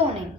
Cloning.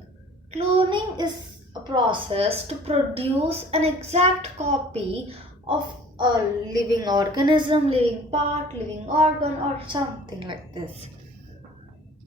Cloning is a process to produce an exact copy of a living organism, living part, living organ, or something like this.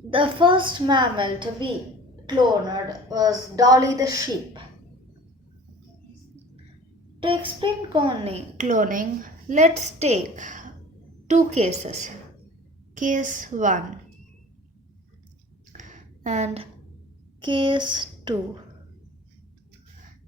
The first mammal to be cloned was Dolly the sheep. To explain cloning, let's take two cases. Case 1 and case 2.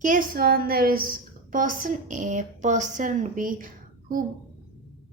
Case 1, there is person A, person B, who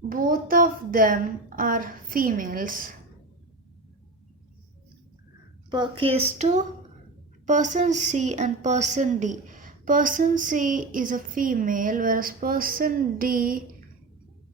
both of them are females. Per case 2, person C and person D. Person C is a female, whereas person D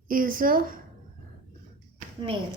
is a male.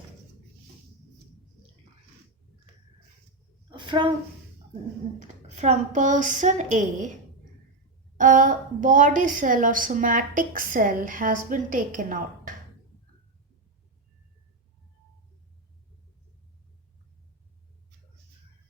From person A, a body cell or somatic cell has been taken out.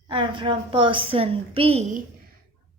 And from person B,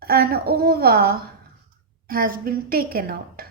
an ova has been taken out.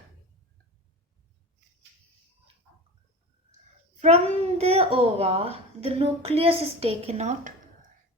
From the ova, the nucleus is taken out,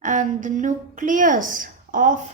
and the nucleus of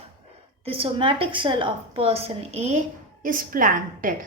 the somatic cell of person A is planted.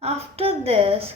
After this,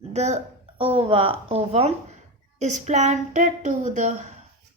the ovum is planted to the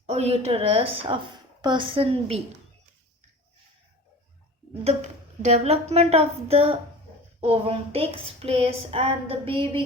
uterus of person B. The development of the ovum takes place and the baby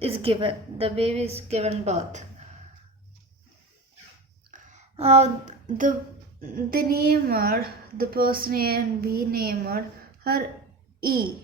is given birth. The namer, the person A and B named her E.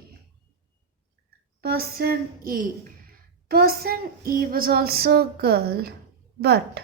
Person E. Person E was also a girl, but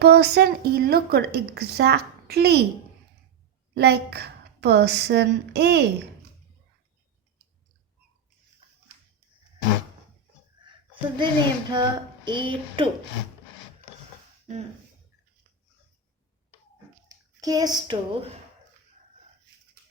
person E looked exactly like person A. So they named her A2. Case 2.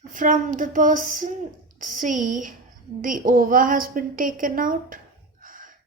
From the person C, the ova has been taken out,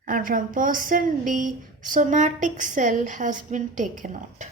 and from person D, somatic cell has been taken out.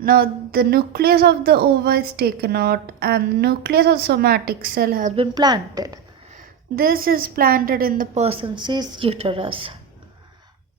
Now the nucleus of the ova is taken out and the nucleus of somatic cell has been planted. This is planted in the person C's uterus.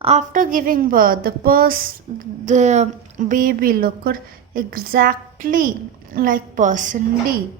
After giving birth, the baby looked exactly like person D.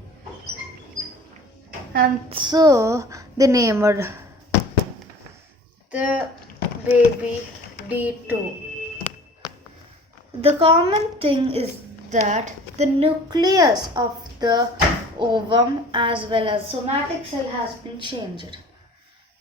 And so they named the baby D2. The common thing is that the nucleus of the ovum as well as somatic cell has been changed.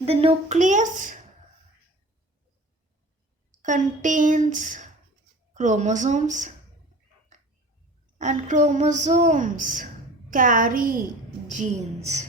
The nucleus contains chromosomes, and chromosomes carry genes.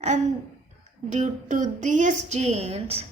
And due to these genes,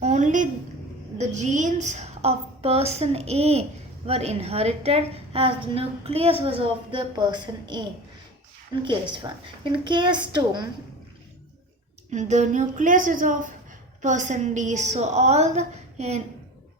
only the genes of person A were inherited as the nucleus was of the person A in case 1. In case 2, the nucleus is of person D, so all the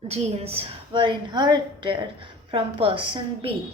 genes were inherited from person D.